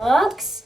Dogs,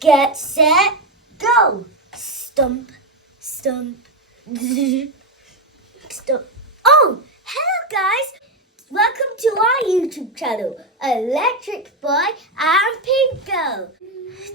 get set, go! Stump, stump, stump. Oh, hello guys! Welcome to our YouTube channel, Electricboy and Pink Girl.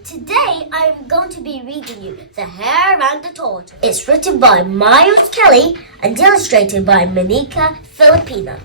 Today I'm going to be reading you The Hare and the Tortoise. It's written by Miles Kelly and illustrated by Monica Filipina.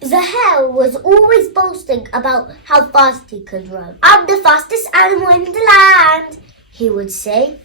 The hare was always boasting about how fast he could run. "I'm the fastest animal in the land," he would say.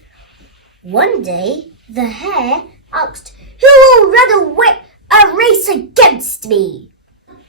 One day, the hare asked, "Who will run a race against me?"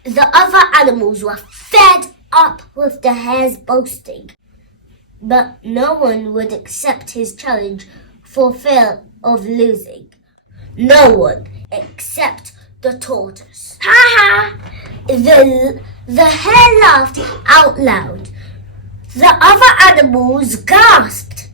The other animals were fed up with the hare's boasting, but no one would accept his challenge for fear of losing. No one except the tortoise. "Ha ha!" The hare laughed out loud. The other animals gasped.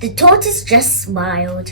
The tortoise just smiled.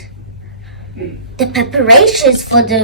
The preparations for the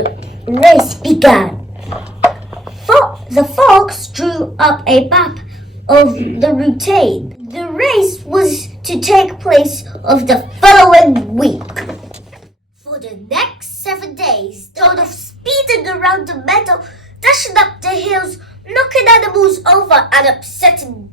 race began. The fox drew up a map of the routine. The race was to take place of the following week. For the next 7 days, sort of speeding around the meadow, dashing up the hills, knocking animals over and upsetting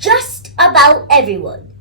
just about everyone.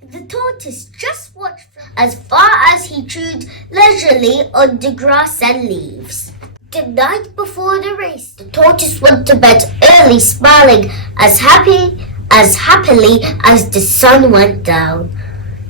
The tortoise just watched as far as he chewed leisurely on the grass and leaves. The night before the race, the tortoise went to bed early, smiling as happily as the sun went down.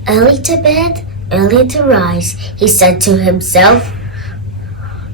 "Early to bed, early to rise," he said to himself.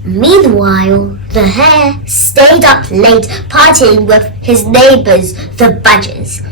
Meanwhile, the hare stayed up late partying with his neighbors, the badgers.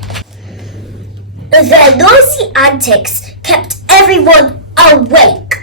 Their noisy antics kept everyone awake.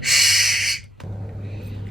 Shh!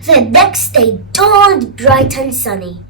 The next day dawned bright and sunny.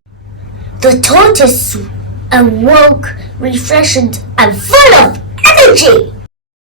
The tortoise awoke refreshed and full of energy.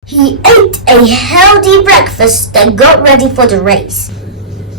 He ate a healthy breakfast and got ready for the race.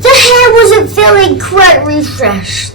The hare wasn't feeling quite refreshed.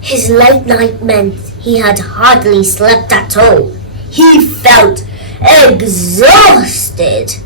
His late night meant he had hardly slept at all. He felt exhausted.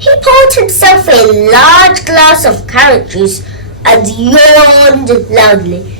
He poured himself a large glass of carrot juice and yawned loudly.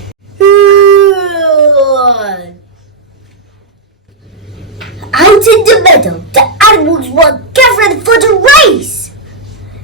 Out in the meadow, the animals were gathering for the race.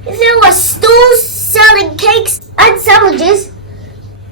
There were stalls selling cakes and sandwiches.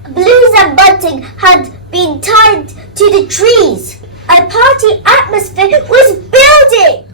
Balloons and bunting had been tied to the trees. A party atmosphere was building.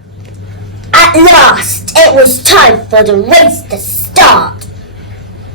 At last, it was time for the race to start.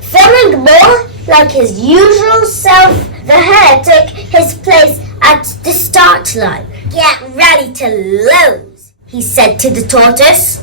Feeling more like his usual self, the hare took his place at the start line. "Get ready to lose," he said to the tortoise.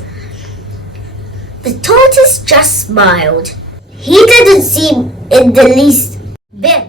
The tortoise just smiled. He didn't seem in the least bit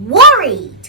worried.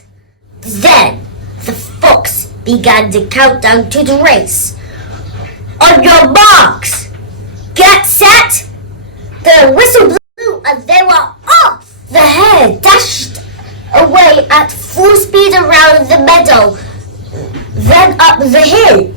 Then the fox began the countdown to the race. "On your marks, get set!" The whistle blew and they were off. The hare dashed away at full speed around the meadow, then up the hill.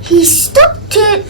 He stopped to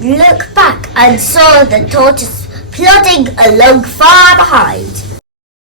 look back and saw the tortoise plodding along far behind.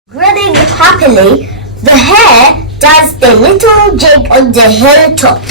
Grinning happily, the hare danced a little jig on the hilltop.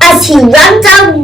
As he ran down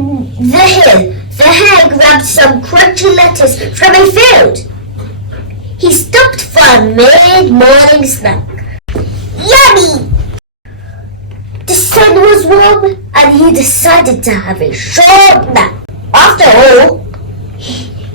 the hill, the hare grabbed some crunchy lettuce from a field. He stopped for a mid-morning snack. Yummy! The sun was warm and he decided to have a short nap. After all,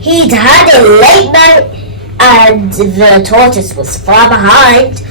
he'd had a late night and the tortoise was far behind.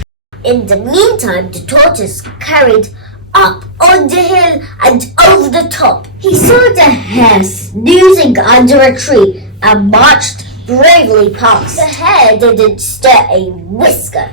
In the meantime, the tortoise carried up on the hill and over the top. He saw the hare snoozing under a tree and marched bravely past. The hare didn't stir a whisker.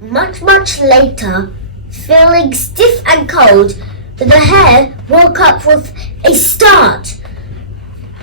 Much later, feeling stiff and cold, the hare woke up with a start.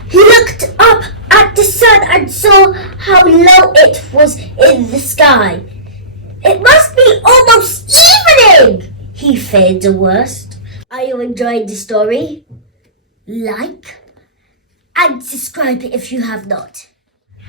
He looked up at the sun and saw how low it was in the sky. It must be almost evening! He feared the worst. Are you enjoying the story? Like and subscribe if you have not.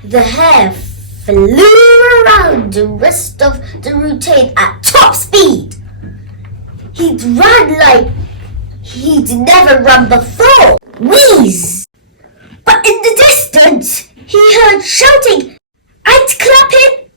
The hare flew around the rest of the routine at top speed. He'd run like he'd never run before. Wheeze! But in the distance, he heard shouting and clapping.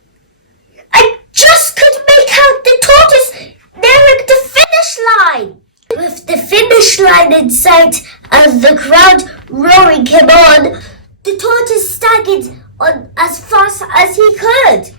I just could make out the tortoise nearing the finish line. With the finish line in sight and the crowd roaring him on, the tortoise staggered on as fast as he could.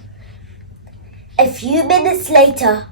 A few minutes later,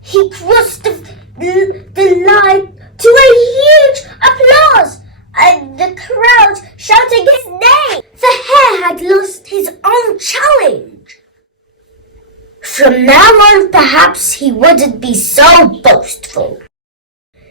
he crossed the line to a huge applause and the crowd shouting his name. The hare had lost his own challenge. From now on, perhaps he wouldn't be so boastful.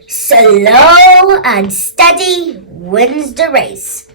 Slow and steady wins the race.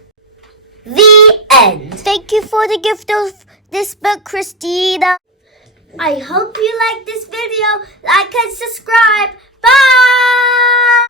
The end. Thank you for the gift of this book, Christina. I hope you like this video. Like and subscribe.